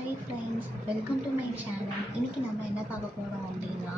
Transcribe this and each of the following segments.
Hi friends, welcome to my channel. இன்றைக்கி நம்ம என்ன பார்க்க போகிறோம் அப்படின்னா,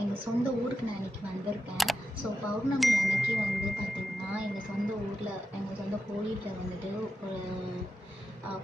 எங்கள் சொந்த ஊருக்கு நான் இன்றைக்கி வந்திருக்கேன். ஸோ பௌர்ணமி அன்னைக்கு வந்து பார்த்திங்கன்னா எங்கள் சொந்த ஊரில், எங்கள் சொந்த கோயிலில் வந்துட்டு ஒரு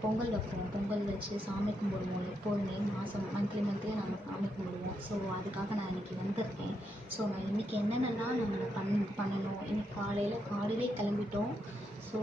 பொங்கல் வைப்போம். பொங்கல் வச்சு சாமி கும்பிடுவோம். எப்போதுமே மந்த்லி நாங்கள் சாமி கும்பிடுவோம். ஸோ அதுக்காக நான் இன்றைக்கி வந்திருக்கேன். ஸோ நான் இன்றைக்கி என்னென்னலாம் நாங்கள் பண்ணணும், இன்றைக்கி காலையிலே கிளம்பிட்டோம். ஸோ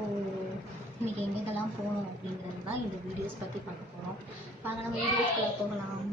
இன்றைக்கி எங்கெங்கெல்லாம் போகணும் அப்படிங்கிறது தான் இந்த வீடியோஸ் பற்றி பார்க்க போகிறோம். வாங்க நம்ம வீடியோஸ்குள்ளே போகலாம்.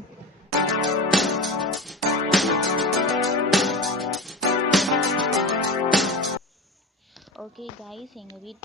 ஓகே கைஸ்,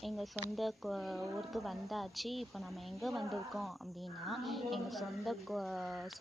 எங்கள் சொந்த ஊருக்கு வந்தாச்சு. இப்போ நம்ம எங்கே வந்திருக்கோம் அப்படின்னா, எங்கள்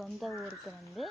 சொந்த ஊருக்கு வந்து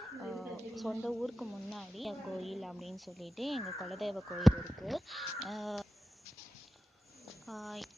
சொந்த ஊருக்கு முன்னாடி கோயில் அப்படின்னு சொல்லிட்டு எங்கள் குலதெய்வ கோயில் இருக்குது.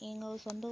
எங்கள் சொந்த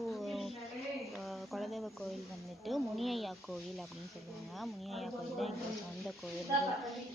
குலதெய்வ கோயில் வந்துட்டு முனியையா கோயில் அப்படின்னு சொல்லுவாங்க. முனியையா கோயில் தான் எங்கள் சொந்த கோயில்,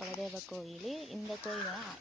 குலதெய்வ கோயில்.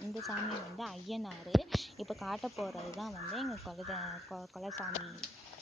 இந்த சாமி வந்து ஐயனார். இப்போ காட்ட போகிறது தான் வந்து எங்கள் குலசாமி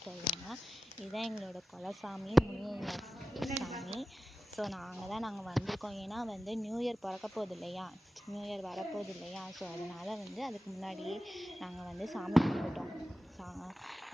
சொல்லுவாங்க. இதுதான் எங்களோட குலசாமி, முனியையா சாமி. ஸோ நாங்கள் வந்திருக்கோம். ஏன்னா வந்து நியூ இயர் வரப்போகுது இல்லையா, ஸோ அதனால் வந்து அதுக்கு முன்னாடியே நாங்கள் வந்து சாமி கும்பிட்டுட்டோம்.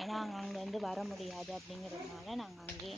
ஏன்னா அங்கேருந்து வர முடியாது அப்படிங்கிறதுனால நாங்கள் அங்கேயே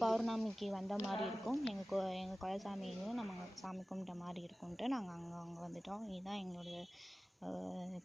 பௌர்ணமிக்கு வந்த மாதிரி இருக்கும். எங்கள் குலசாமியும் நம்ம சாமி கும்பிட்ட மாதிரி இருக்கும்ன்ட்டு நாங்கள் அங்கே வந்துட்டோம். இதுதான் எங்களோட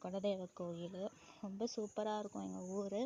குலதெய்வ கோயில். ரொம்ப சூப்பராக இருக்கும் எங்கள் ஊர்.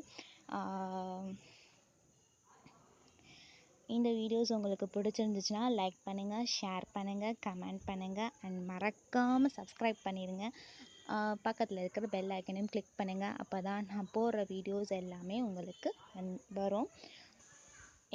இந்த வீடியோஸ் உங்களுக்கு பிடிச்சிருந்துச்சுன்னா லைக் பண்ணுங்கள், ஷேர் பண்ணுங்கள், கமெண்ட் பண்ணுங்கள் அண்ட் மறக்காமல் சப்ஸ்கிரைப் பண்ணிடுங்க. பக்கத்தில் இருக்கிற பெல் ஐக்கனையும் கிளிக் பண்ணுங்கள். அப்போ தான் நான் போடுற வீடியோஸ் எல்லாமே உங்களுக்கு வரும்.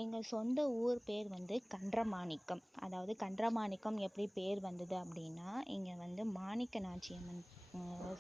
எங்கள் சொந்த ஊர் பேர் வந்து கன்றமாணிக்கம். அதாவது கன்றமாணிக்கம் எப்படி பேர் வந்தது அப்படின்னா, இங்கே வந்து மாணிக்க நாச்சியம்மன்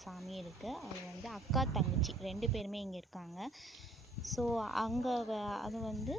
சாமி இருக்குது. அது வந்து அக்கா தங்கச்சி 2 பேருமே இங்கே இருக்காங்க. ஸோ அங்கே அது வந்து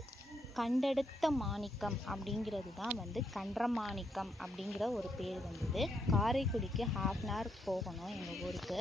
கண்டெடுத்த மாணிக்கம் அப்படிங்கிறது தான் வந்து கன்றமாணிக்கம் அப்படிங்கிற ஒரு பேர் வந்தது. காரைக்குடிக்கு 1/2 hour போகணும் எங்கள் ஊருக்கு.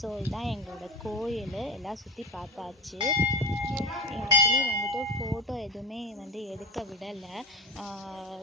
ஸோ இதுதான் எங்களோட கோயில். எல்லாம் சுற்றி பார்த்தாச்சு. ஆக்சுவலி வந்துட்டு ஃபோட்டோ எதுவுமே வந்து எடுக்க விடலை.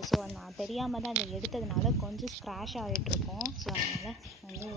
ஸோ நான் தெரியாமல் தான் அதை எடுத்ததுனால கொஞ்சம் ஸ்க்ராஷ் ஆகிட்ருக்கோம். ஸோ அதனால் வந்து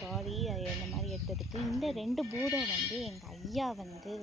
சாரி இந்த மாதிரி எடுத்ததுக்கு. இந்த 2 பூதம் வந்து எங்கள் ஐயா வந்து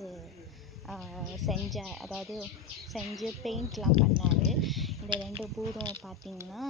செஞ்சு பெயிண்ட்லாம் பண்ணார். இந்த 2 பூதம் பார்த்திங்கன்னா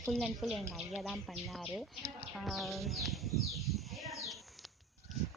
ஃபுல் அண்ட் ஃபுல் எங்கள் ஐயா தான் பண்ணார்.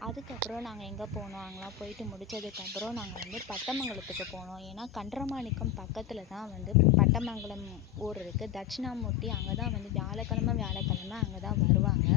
அதுக்கப்புறம் நாங்கள் எங்கே போனோம், அங்கெல்லாம் போயிட்டு முடித்ததுக்கப்புறம் நாங்கள் வந்து பட்டமங்கலத்துக்கு போனோம். ஏன்னா கன்றமாணிக்கம் பக்கத்தில் தான் வந்து பட்டமங்கலம் ஊர் இருக்குது. தட்சிணாமூர்த்தி அங்கே தான் வந்து வியாழக்கிழமை அங்கே தான் வருவாங்க.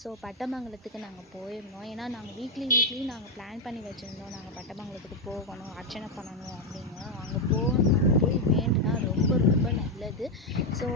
ஸோ பட்டமங்கலத்துக்கு நாங்கள் போயிருந்தோம். ஏன்னா நாங்கள் வீக்லி நாங்கள் பிளான் பண்ணி வச்சுருந்தோம், நாங்கள் பட்டமங்கலத்துக்கு போகணும், அர்ச்சனை பண்ணணும் அப்படின்னு. அங்கே போய் வேண்டுனா ரொம்ப ரொம்ப நல்லது. ஸோ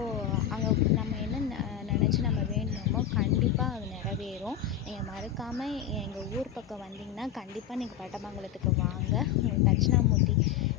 அங்கே நம்ம என்ன நினச்சி நம்ம வேண்டினோமோ கண்டிப்பாக அது நிறைவேறும். நீங்கள் மறக்காமல் எங்கள் ஊர் பக்கம் வந்தீங்கன்னா கண்டிப்பாக நீங்கள் பட்டமங்கலத்துக்கு வாங்க. உங்களுக்கு தட்சிணாமூர்த்தி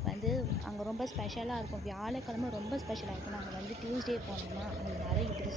வந்து அங்கே ரொம்ப ஸ்பெஷலாக இருக்கும். வியாழக்கிழமை ரொம்ப ஸ்பெஷலாக இருக்கும். நாங்கள் வந்து டியூஸ்டே போனோமா, அதனால இப்படி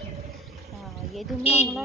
எதுவுமே இல்லை.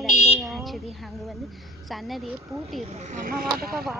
ஆக்சுவலி அங்கே வந்து சன்னதியே பூட்டி இருந்தது.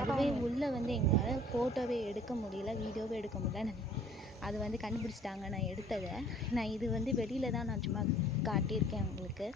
அதுவே உள்ளே வந்து எங்களால் ஃபோட்டோவே எடுக்க முடியல, வீடியோவே எடுக்க முடியல. அது வந்து கண்டுபிடிச்சிட்டாங்க நான் எடுத்ததை. நான் இது வந்து வெளியில் தான் நான் சும்மா காட்டியிருக்கேன் உங்களுக்கு.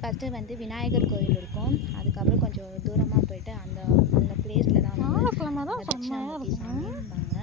ஃபஸ்ட்டு வந்து விநாயகர் கோயில் இருக்கும். அதுக்கப்புறம் கொஞ்சம் தூரமாக போயிட்டு அந்த பிளேஸில் தான் வந்து தட்சிணாமூர்த்தி சாமிம்பாங்க.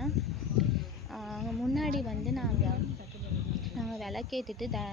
அங்கே முன்னாடி வந்து நாங்கள் விளக்கேற்றிட்டு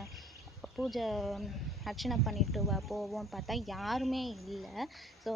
பூஜை அர்ச்சனை பண்ணிட்டு போவோம்னு பார்த்தா யாருமே இல்லை. ஸோ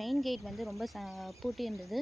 மெயின் கேட் வந்து ரொம்ப பூட்டி இருந்தது.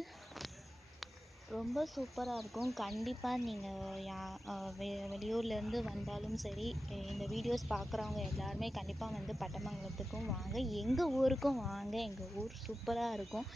ரொம்ப சூப்பராக இருக்கும். கண்டிப்பாக நீங்கள் வெளியூர்லேருந்து வந்தாலும் சரி, இந்த வீடியோஸ் பார்க்குறவங்க எல்லாருமே கண்டிப்பாக வந்து பட்டமங்கலத்துக்கும் வாங்க, எங்கள் ஊருக்கும் வாங்க. எங்கள் ஊர் சூப்பராக இருக்கும்.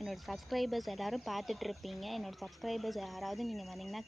என்னோடய சப்ஸ்கிரைபர்ஸ் எல்லோரும் பார்த்துட்ருப்பீங்க. என்னோடய சப்ஸ்கிரைபர்ஸ் யாராவது நீங்கள் வந்தீங்கன்னா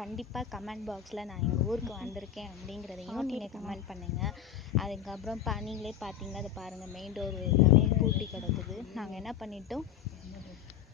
கண்டிப்பாக கமெண்ட் பாக்ஸில் நான் எங்கள் ஊருக்கு வந்திருக்கேன் அப்படிங்கிறதையும் நீங்கள் கமெண்ட் பண்ணுங்கள். அதுக்கப்புறம் நீங்களே பார்த்தீங்கன்னா அதை பாருங்கள், மெயின் டோர் எல்லாமே பூட்டி கிடக்குது. நாங்கள் என்ன பண்ணிட்டோம்,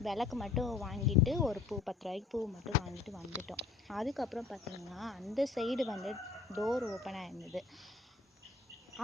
விளக்கு மட்டும் வாங்கிட்டு ஒரு 10 ரூபாய்க்கு பூ மட்டும் வாங்கிட்டு வந்துட்டோம். அதுக்கப்புறம் பார்த்திங்கன்னா அந்த சைடு வந்து டோர் ஓப்பன் ஆகிருந்தது.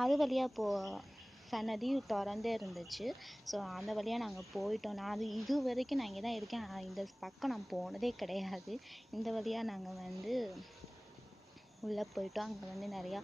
அது வழியாக சன்னதி திறந்தே இருந்துச்சு. ஸோ அந்த வழியாக நாங்கள் போயிட்டோம். நான் இது வரைக்கும் நான் இங்கே தான் இருக்கேன். இந்த பக்கம் நான் போனதே கிடையாது. இந்த வழியாக நாங்கள் வந்து உள்ளே போயிட்டோம். அங்கே வந்து நிறையா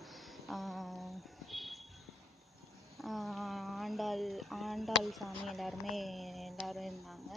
ஆண்டாள் சாமி எல்லோரும் இருந்தாங்க.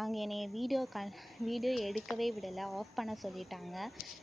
அங்கே என்னை வீடியோ எடுக்கவே விடலை, ஆஃப் பண்ண சொல்லிட்டாங்க.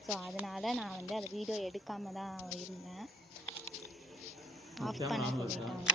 ஸோ அதனால் நான் வந்து அதை வீடியோ எடுக்காமல் தான் இருந்தேன். ஆஃப் பண்ண சொல்லிட்டாங்க.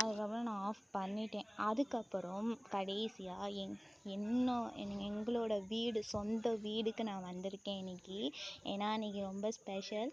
அதுக்கப்புறம் நான் ஆஃப் பண்ணிட்டேன். அதுக்கப்புறம் கடைசியாக எங்களோட வீடு, சொந்த வீடுக்கு நான் வந்திருக்கேன் இன்றைக்கி. ஏன்னா இன்றைக்கி ரொம்ப ஸ்பெஷல்.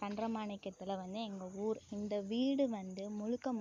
கன்றமாணிக்கத்தில் வந்து எங்கள் ஊர். இந்த வீடு வந்து முழுக்க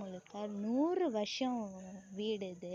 100 வருஷம் வீடு இது.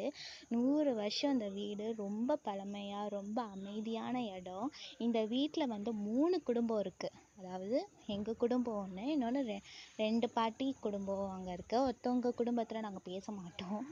100 வருஷம் இந்த வீடு. ரொம்ப பழமையாக, ரொம்ப அமைதியான இடம். இந்த வீட்டில் வந்து 3 குடும்பம் இருக்குது. அதாவது எங்கள் குடும்பம் ஒன்று, இன்னொன்று 2 பாட்டி குடும்பம் அங்கே இருக்குது. ஒருத்தவங்க குடும்பத்தில் நாங்கள் பேச மாட்டோம்.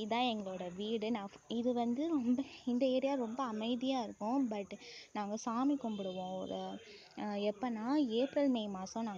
இதான் எங்களோட வீடு. இது வந்து இந்த ஏரியா ரொம்ப அமைதியாக இருக்கும். பட் நாங்கள் சாமி கும்பிடுவோம். எப்போனா ஏப்ரல் மே மாதம்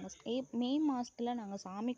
மே மாதத்தில் நாங்கள் சாமி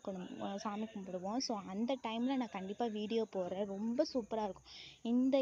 கும்பிடுவோம். ஸோ அந்த டைமில் நான் கண்டிப்பாக வீடியோ போடுறேன். ரொம்ப சூப்பராக இருக்கும். இந்த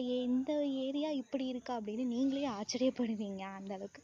ஏரியா இப்படி இருக்கா அப்படின்னு நீங்களே ஆச்சரியப்படுவீங்க. அந்தளவுக்கு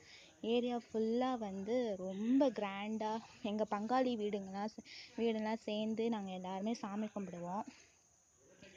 ஏரியா ஃபுல்லாக வந்து ரொம்ப கிராண்டாக எங்கள் பங்காளி வீடுங்கெல்லாம் சேர்ந்து நாங்கள் எல்லாருமே சாமி கும்பிடுவோம்.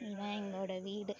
இதுதான் எங்களோட வீடு.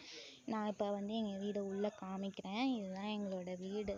நான் இப்போ வந்து எங்கள் வீடு உள்ளே காமிக்கிறேன். இதுதான் எங்களோட வீடு.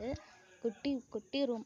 குட்டி ரூம்,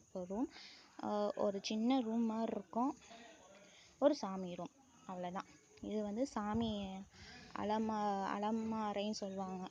ஒரு சின்ன ரூம் மாதிரி இருக்கும். ஒரு சாமி ரூம், அவ்வளோதான். இது வந்து சாமி அலமாரைன்னு சொல்லுவாங்க.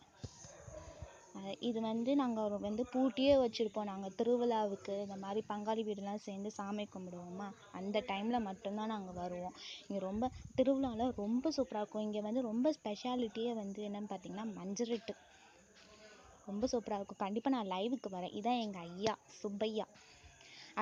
இது வந்து நாங்கள் வந்து பூட்டியே வச்சுருப்போம். நாங்கள் திருவிழாவுக்கு இந்த மாதிரி பங்காளி வீடெல்லாம் சேர்ந்து சாமி கும்பிடுவோமா, அந்த டைமில் மட்டும்தான் நாங்கள் வருவோம். இங்கே ரொம்ப திருவிழாவில் ரொம்ப சூப்பராக இருக்கும். இங்கே வந்து ரொம்ப ஸ்பெஷாலிட்டியே வந்து என்னென்னு பார்த்தீங்கன்னா மஞ்சரட்டு ரொம்ப சூப்பராக இருக்கும். கண்டிப்பாக நான் லைவுக்கு வரேன். இதான் எங்கள் ஐயா சுப்பையா.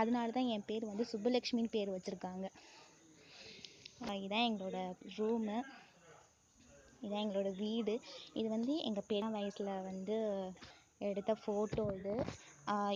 அதனால தான் என் பேர் வந்து சுப்புலக்ஷ்மின்னு பேர் வச்சுருக்காங்க. இதான் எங்களோட ரூமு, இதான் எங்களோட வீடு. இது வந்து எங்கள் பேரன் வயசில் வந்து எடுத்த ஃபோட்டோ இது.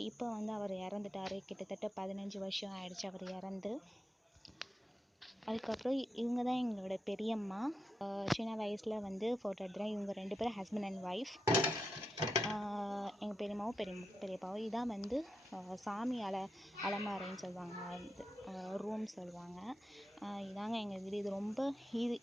இப்போ வந்து அவர் இறந்துட்டார். கிட்டத்தட்ட 15 வருஷம் ஆயிடுச்சு அவர் இறந்து. அதுக்கப்புறம் இவங்க தான் எங்களோட பெரியம்மா. சின்ன வயசில் வந்து ஃபோட்டோ எடுத்துகிறேன். இவங்க 2 பேரும் ஹஸ்பண்ட் அண்ட் ஒய்ஃப். எங்கள் பெரியம்மாவும் பெரியப்பாவும். இதான் வந்து சாமி அலமாரைன்னு சொல்லுவாங்க, ரூம் சொல்லுவாங்க. இதாங்க எங்கள் வீடு.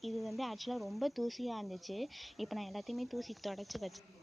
இது வந்து ஆக்சுவலாக ரொம்ப தூசியாக இருந்துச்சு. இப்போ நான் எல்லாத்தையுமே தூசி தொடச்சி வச்சேன்.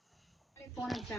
நெக்ஸ்ட்டு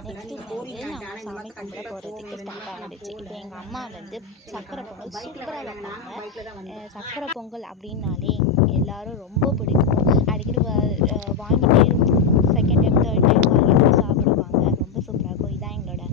வந்து நாங்கள் சாமி கும்பிட போகிறதுக்கு ஸ்டார்ட் ஆகிடுச்சு. இப்போ எங்கள் அம்மா வந்து சக்கரை பொங்கல் சூப்பராக வைப்பாங்க. சக்கரை பொங்கல் அப்படின்னாலே எல்லோரும் ரொம்ப பிடிக்கும். அடிக்கடி வாங்கிட்டே செகண்ட் டைம் தேர்ட் டைம் வாங்கிட்டு சாப்பிடுவாங்க. ரொம்ப சூப்பராக இருக்கும். இதான் எங்களோட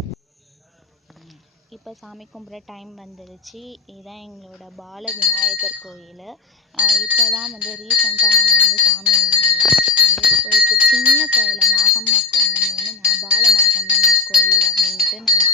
இப்போ சாமி கும்பிட்ற டைம் வந்துடுச்சு. இதுதான் எங்களோட பால விநாயகர் கோயில். இப்போ தான் வந்து ரீசெண்டாக நாங்கள் வந்து சாமி வந்து ஒரு சின்ன கோயில், நாகம்மா வந்து பால நாகம்மன் கோயில் அப்படின்ட்டு நாங்கள்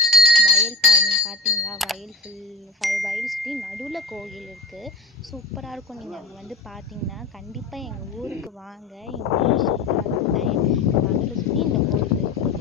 பார்த்தீங்களா, வயல் 5 வயல் சுற்றி நடுவில் கோயில் இருக்குது. சூப்பராக இருக்கும். நீங்கள் அங்கே வந்து பார்த்தீங்கன்னா கண்டிப்பாக எங்கள் ஊருக்கு வாங்க. எங்கள் ஊர் சூப்பராக இருக்கும். நடுவில் சுற்றி இந்த கோயில் இருக்குது.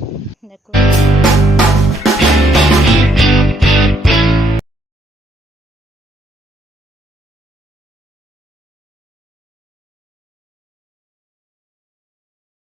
இந்த கோயில்